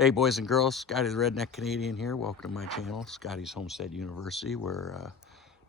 Hey boys and girls, Scotty the Redneck Canadian here. Welcome to my channel, Scotty's Homestead University, where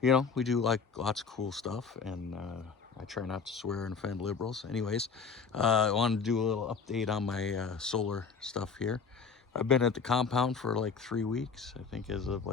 we do like lots of cool stuff, and I try not to swear and offend liberals. Anyways, I wanted to do a little update on my solar stuff here. I've been at the compound for like 3 weeks, I think, as of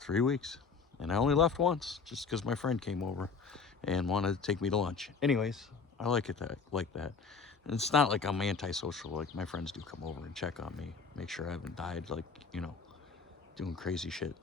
3 weeks, and I only left once just because my friend came over and wanted to take me to lunch. Anyways, I like it like that. And it's not like I'm antisocial. Like, my friends do come over and check on me, make sure I haven't died, doing crazy shit.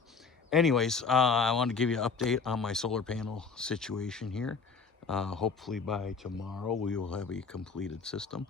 Anyways, I wanted to give you an update on my solar panel situation here. Hopefully by tomorrow we will have a completed system.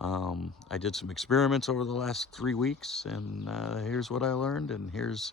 I did some experiments over the last 3 weeks, and here's what I learned, and here's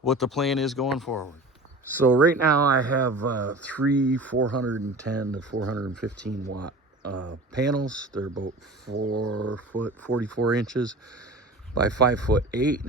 what the plan is going forward. So right now I have three 410 to 415 watt panels. They're about 4 foot 44 inches by 5 foot 8.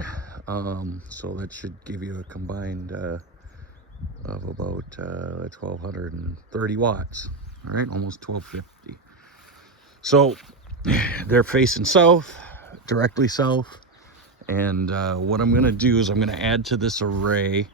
So that should give you a combined of about 1230 watts. All right, almost 1250. So they're facing south, directly south. And what I'm gonna do is I'm gonna add to this array.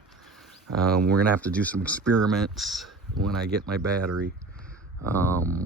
We're gonna have to do some experiments when I get my battery,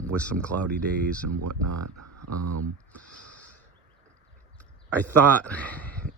with some cloudy days and whatnot. I thought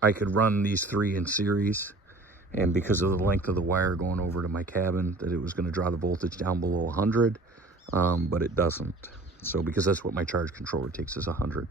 I could run these 3 in series, and because of the length of the wire going over to my cabin, that it was going to draw the voltage down below 100, but it doesn't. So because that's what my charge controller takes, is 100.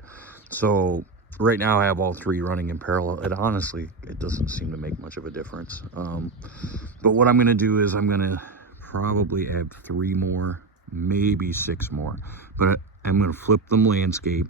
So right now I have all 3 running in parallel. And honestly, it doesn't seem to make much of a difference. But what I'm going to do is I'm going to probably add 3 more, maybe 6 more, but I'm going to flip them landscape,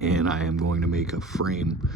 and I am going to make a frame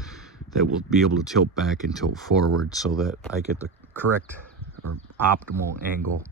that will be able to tilt back and tilt forward so that I get the correct or optimal angle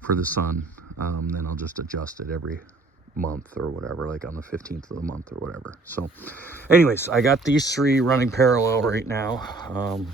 for the sun. Then I'll just adjust it every month or whatever, like on the 15th of the month or whatever. So anyways, I got these 3 running parallel right now,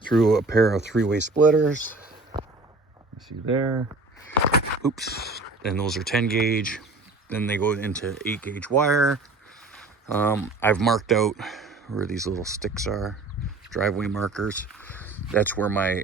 through a pair of 3-way splitters. You see there. Oops. And those are 10 gauge. Then they go into 8 gauge wire. I've marked out where these little sticks are, driveway markers. That's where my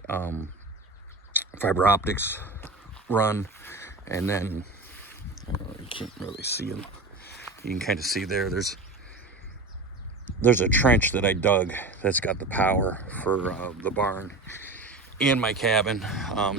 fiber optics run. And then you can't really see them. You can kind of see there's a trench that I dug that's got the power for the barn and my cabin.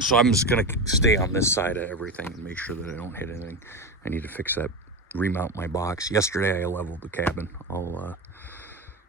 So I'm just gonna stay on this side of everything and make sure that I don't hit anything. I need to fix that, remount my box. Yesterday I leveled the cabin. I'll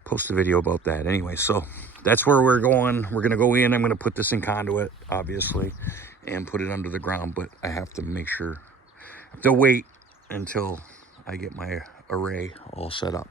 post a video about that. Anyway, so that's where we're going. We're gonna go in. I'm gonna put this in conduit, obviously, and put it under the ground, but I have to make sure, I have to wait until I get my array all set up.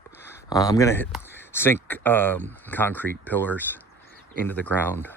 I'm gonna sink concrete pillars into the ground.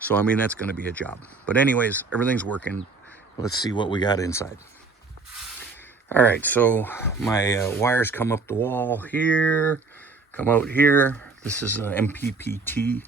So I mean, that's gonna be a job. But anyways, everything's working. Let's see what we got inside. All right, so my wires come up the wall here, come out here. This is an MPPT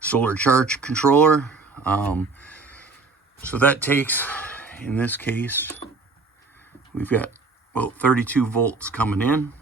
solar charge controller. So that takes, in this case, we've got about 32 volts coming in.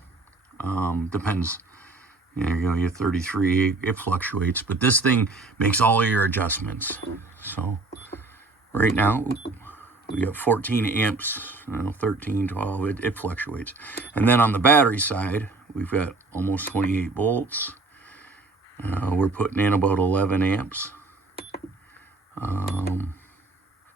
Depends, you know, you're 33, it fluctuates, but this thing makes all of your adjustments. So right now, we got 14 amps, 13, 12, it fluctuates. And then on the battery side, we've got almost 28 volts. We're putting in about 11 amps.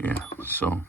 Yeah, so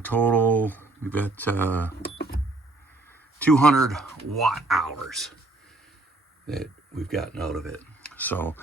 total, we've got 200 watt hours that we've gotten out of it. So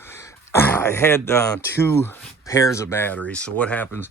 I had 2 pairs of batteries. So what happens,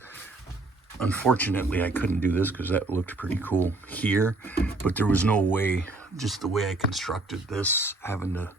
unfortunately I couldn't do this because that looked pretty cool here, but there was no way, just the way I constructed this, having to,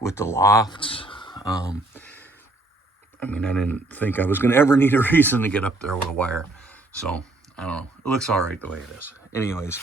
with the lofts, I mean, I didn't think I was going to ever need a reason to get up there with a wire. So I don't know, it looks all right the way it is. Anyways,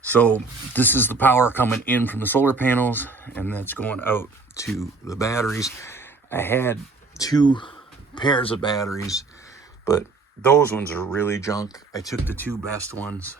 so this is the power coming in from the solar panels, and that's going out to the batteries. I had 2 pairs of batteries, but those ones are really junk. I took the 2 best ones.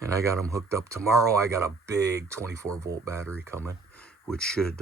And I got them hooked up tomorrow. I got a big 24-volt battery coming, which should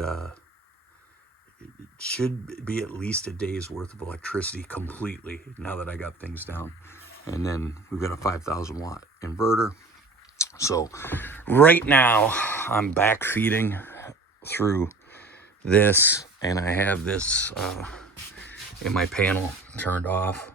be at least a day's worth of electricity completely now that I got things down. And then we've got a 5,000 watt inverter. So right now I'm back feeding through this, and I have this in my panel turned off.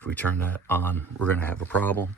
If we turn that on, we're gonna have a problem.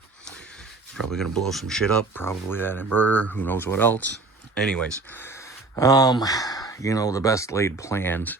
Probably gonna blow some shit up, probably that inverter, who knows what else. Anyways, you know, the best laid plans.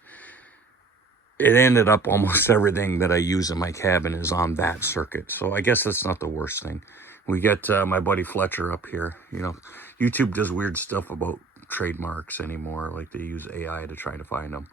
It ended up almost everything that I use in my cabin is on that circuit. So I guess that's not the worst thing. We get my buddy Fletcher up here. You know, YouTube does weird stuff about trademarks anymore. Like they use AI to try to find them.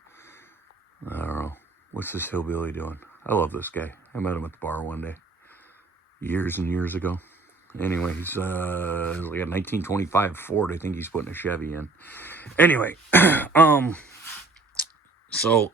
I don't know. What's this hillbilly doing? I love this guy. I met him at the bar one day. Years and years ago. Anyway, he's like a 1925 Ford. I think he's putting a Chevy in. Anyway, so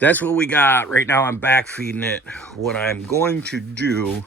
that's what we got. Right now I'm back feeding it. What I'm going to do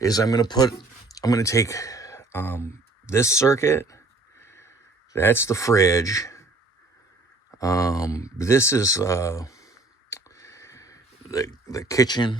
is I'm going to take this circuit. That's the fridge. This is the kitchen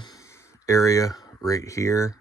area right here.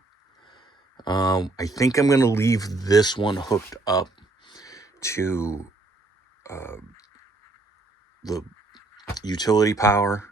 I think I'm going to leave this one hooked up to the utility power,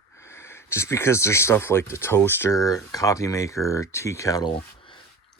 just because there's stuff like the toaster, coffee maker, tea kettle,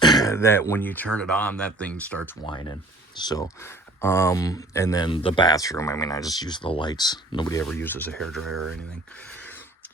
that when you turn it on, that thing starts whining. So, and then the bathroom, I mean, I just use the lights. Nobody ever uses a hairdryer or anything.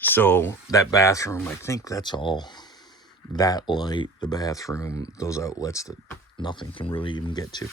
So that bathroom, I think that's all. That light, the bathroom, those outlets that nothing can really even get to.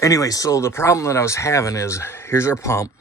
Anyway, so the problem that I was having is, here's our pump,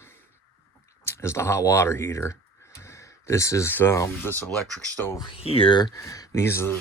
is the hot water heater. This is this electric stove here. These are,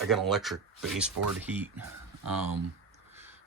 I got an electric baseboard heat,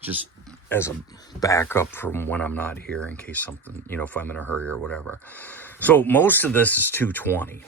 just as a backup from when I'm not here in case something, you know, if I'm in a hurry or whatever. So most of this is 220.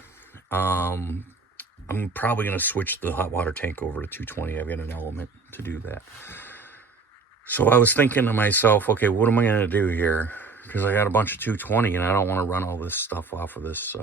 I'm probably going to switch the hot water tank over to 220. I've got an element to do that. So I was thinking to myself, okay, what am I going to do here? Because I got a bunch of 220 and I don't want to run all this stuff off of this,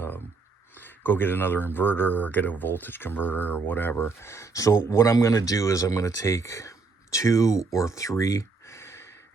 go get another inverter or get a voltage converter or whatever. So what I'm going to do is I'm going to take 2 or 3,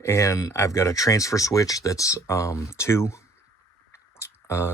and I've got a transfer switch that's 2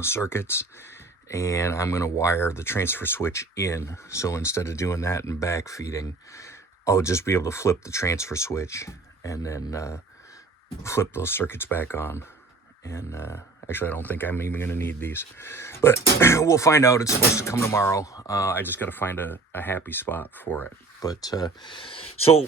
circuits, and I'm going to wire the transfer switch in. So instead of doing that and back feeding, I'll just be able to flip the transfer switch and then flip those circuits back on. And actually, I don't think I'm even going to need these, but we'll find out. It's supposed to come tomorrow. I just got to find a happy spot for it. But so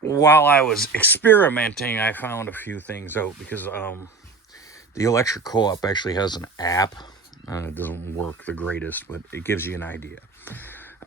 while I was experimenting, I found a few things out, because the Electric Co-op actually has an app. It doesn't work the greatest, but it gives you an idea.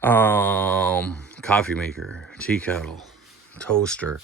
Coffee maker, tea kettle, toaster.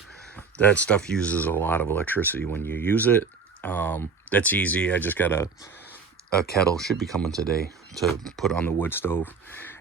That stuff uses a lot of electricity when you use it. That's easy. I just got a kettle, should be coming today, to put on the wood stove.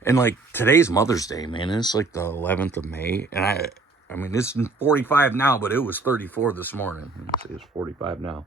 And like, today's Mother's Day, man. It's like the 11th of May. And I mean, it's 45 now, but it was 34 this morning. It's 45 now.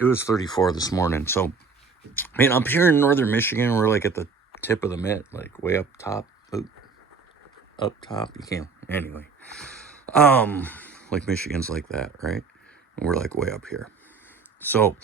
It was 34 this morning. So, man, up here in northern Michigan, we're like at the tip of the mitt, like way up top. Up top, you can't. Anyway, like Michigan's like that, right? And we're like way up here. So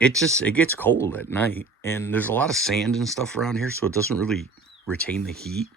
it gets cold at night, and there's a lot of sand and stuff around here, so it doesn't really retain the heat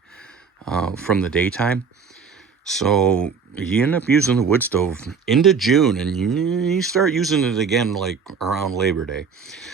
from the daytime. So you end up using the wood stove into June, and you start using it again like around Labor Day.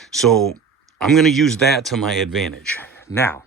So I'm going to use that to my advantage. Now,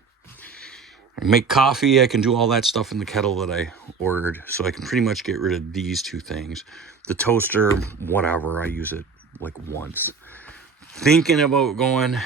I make coffee. I can do all that stuff in the kettle that I ordered, so I can pretty much get rid of these two things. The toaster, whatever, I use it like once. Thinking about going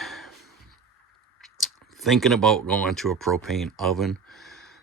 to a propane oven,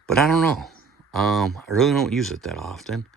but I don't know. I really don't use it that often,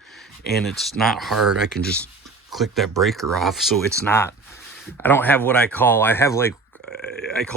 and it's not hard. I can just click that breaker off, so it's not, I don't have what I call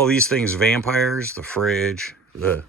these things vampires: the fridge, the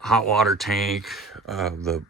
hot water tank, the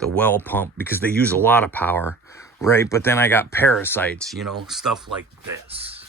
well pump because they use a lot of power, right? But then I got parasites, you know, stuff like this.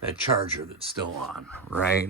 That charger that's still on, right?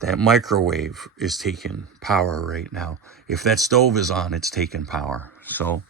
That microwave is taking power right now. If that stove is on, it's taking power. So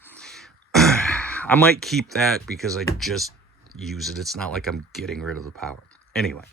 I might keep that because I just use it. It's not like I'm getting rid of the power. Anyway,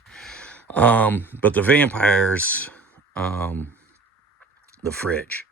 but the vampires, the fridge,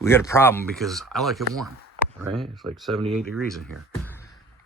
we got a problem because I like it warm, right? It's like 78 degrees in here.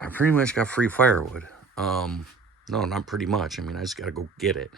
I pretty much got free firewood. No, not pretty much. I mean, I just got to go get it.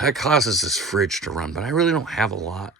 That causes this fridge to run, but I really don't have a lot.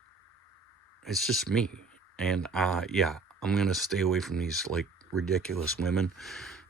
It's just me. And yeah, I'm going to stay away from these like ridiculous women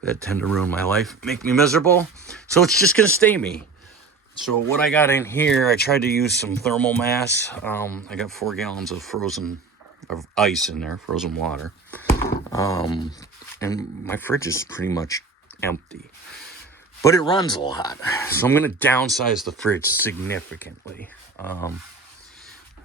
that tend to ruin my life, make me miserable. So it's just going to stay me. So what I got in here, I tried to use some thermal mass. I got 4 gallons of ice in there, frozen water. And my fridge is pretty much empty. But it runs a lot. So I'm going to downsize the fridge significantly. I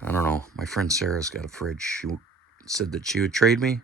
don't know. My friend Sarah's got a fridge. She said that she would trade me.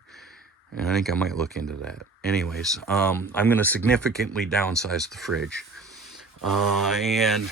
And I think I might look into that. Anyways, I'm going to significantly downsize the fridge. And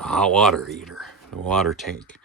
a hot water heater, the water tank.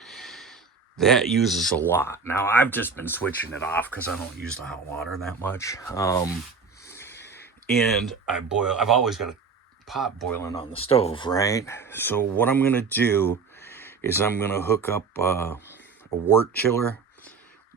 That uses a lot. Now, I've just been switching it off because I don't use the hot water that much. And I've always got a pot boiling on the stove, right? So what I'm going to do is I'm going to hook up a wort chiller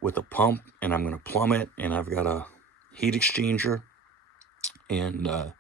with a pump, and I'm going to plumb it, and I've got a heat exchanger, and I'm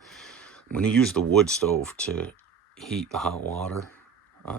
going to use the wood stove to heat the hot water,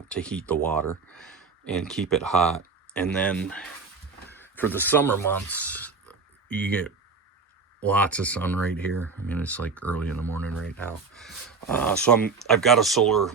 to heat the water and keep it hot. And then for the summer months, you get lots of sun right here. I mean, it's like early in the morning right now. So I've got a solar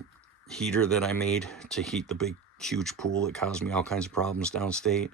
heater that I made to heat the big, huge pool that caused me all kinds of problems downstate.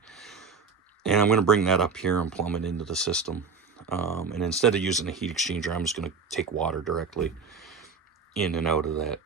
And I'm going to bring that up here and plumb it into the system. And instead of using a heat exchanger, I'm just going to take water directly in and out of that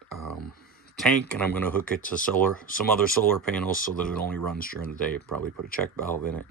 tank. And I'm going to hook it to some other solar panels so that it only runs during the day. Probably put a check valve in it.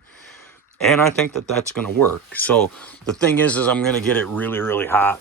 And I think that that's going to work. So the thing is I'm going to get it really, really hot,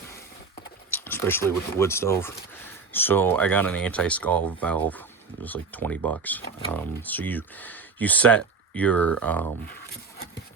especially with the wood stove. So I got an anti-scald valve. It was like $20. So you set your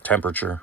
temperature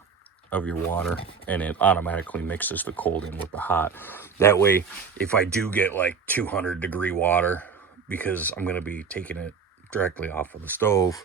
of your water, and it automatically mixes the cold in with the hot. That way, if I do get like 200-degree water, because I'm going to be taking it directly off of the stove,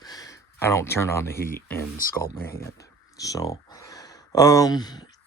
I don't turn on the heat and scald my hand. So,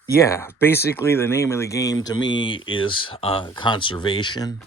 yeah, basically the name of the game to me is conservation.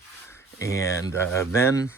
And then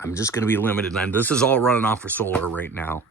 I'm just going to be limited. And this is all running off for solar right now.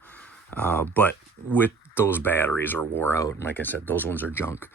But with those batteries are wore out. And like I said, those ones are junk.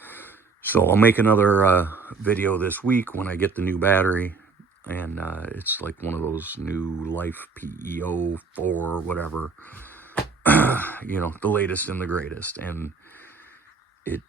So I'll make another video this week when I get the new battery. And it's like one of those new Life PEO 4 whatever. You know, the latest and the greatest. And it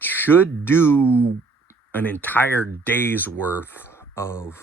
should do an entire day's worth of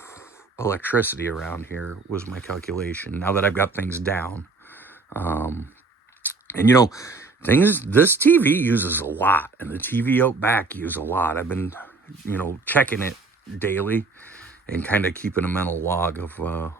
electricity around here was my calculation, now that I've got things down. And you know, this TV uses a lot, and the TV out back uses a lot. I've been, you know, checking it daily and kind of keeping a mental log of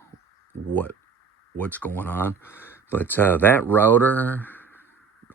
what's going on. But that router,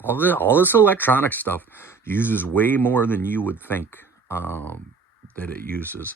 all this electronic stuff uses way more than you would think that it uses.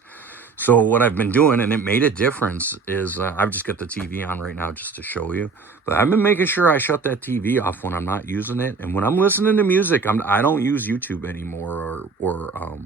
So what I've been doing, and it made a difference, is I've just got the TV on right now just to show you. But I've been making sure I shut that TV off when I'm not using it. And when I'm listening to music, I don't use YouTube anymore or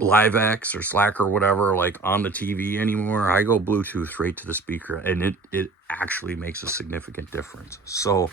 LiveX or Slack or whatever, like on the TV anymore. I go Bluetooth right to the speaker, and it actually makes a significant difference. So,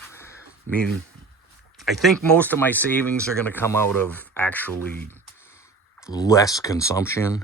I mean, I think most of my savings are going to come out of actually less consumption.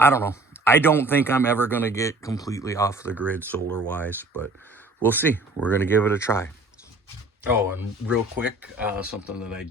I don't know. I don't think I'm ever going to get completely off the grid solar wise, but we'll see. We're going to give it a try. Oh, and real quick, something that I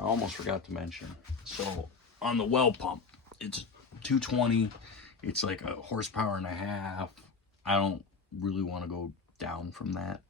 almost forgot to mention. So on the well pump, it's 220. It's like a horsepower and a half. I don't really want to go down from that.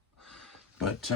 But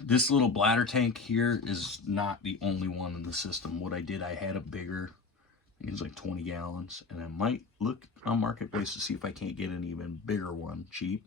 this little bladder tank here is not the only one in the system. What I did, I had a bigger, I think it's like 20 gallons, and I might look on Marketplace to see if I can't get an even bigger one cheap.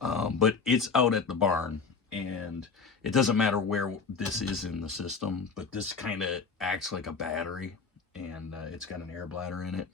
But it's out at the barn, and it doesn't matter where this is in the system, but this kind of acts like a battery, and it's got an air bladder in it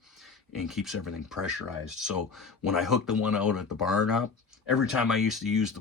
and keeps everything pressurized. So when I hooked the one out at the barn up, every time I used to use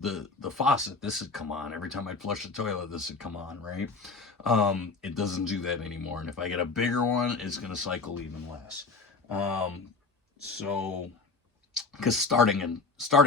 the faucet, this would come on. Every time I'd flush the toilet, this would come on, right? It doesn't do that anymore. And if I get a bigger one, it's going to cycle even less. So, because starting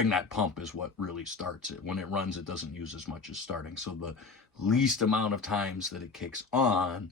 that pump is what really starts it. When it runs, it doesn't use as much as starting. So the least amount of times that it kicks on,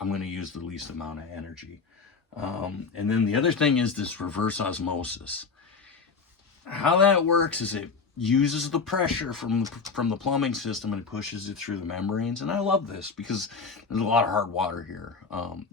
I'm going to use the least amount of energy. And then the other thing is this reverse osmosis. How that works is it uses the pressure from the plumbing system and it pushes it through the membranes. And I love this because there's a lot of hard water here.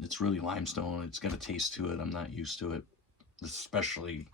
It's really limestone. It's got a taste to it. I'm not used to it. Especially,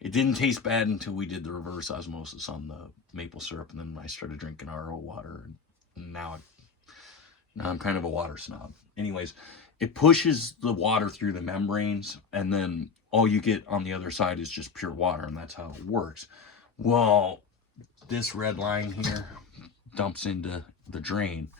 it didn't taste bad until we did the reverse osmosis on the maple syrup. And then I started drinking RO water. And now I'm kind of a water snob. Anyways, it pushes the water through the membranes, and then all you get on the other side is just pure water, and that's how it works. Well, this red line here dumps into the drain.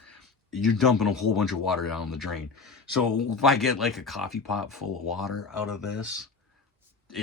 You're dumping a whole bunch of water down the drain. So if I get like a coffee pot full of water out of this,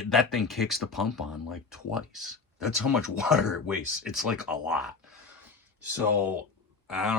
that thing kicks the pump on like twice. That's how much water it wastes. It's like a lot. So I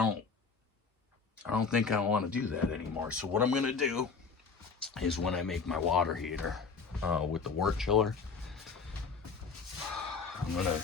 don't think I want to do that anymore. So what I'm going to do is when I make my water heater with the wort chiller, I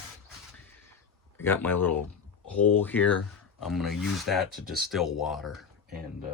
got my little hole here. I'm going to use that to distill water and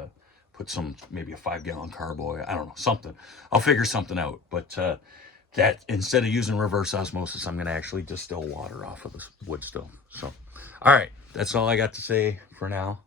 put maybe a 5-gallon carboy. I don't know, something. I'll figure something out. But that instead of using reverse osmosis, I'm going to actually distill water off of the wood stove. So, all right, that's all I got to say for now.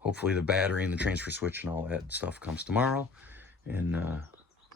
Hopefully the battery and the transfer switch and all that stuff comes tomorrow. And I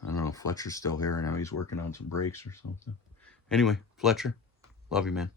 don't know if Fletcher's still here now. He's working on some brakes or something. Anyway, Fletcher, love you, man.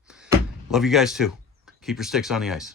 Love you guys too. Keep your sticks on the ice.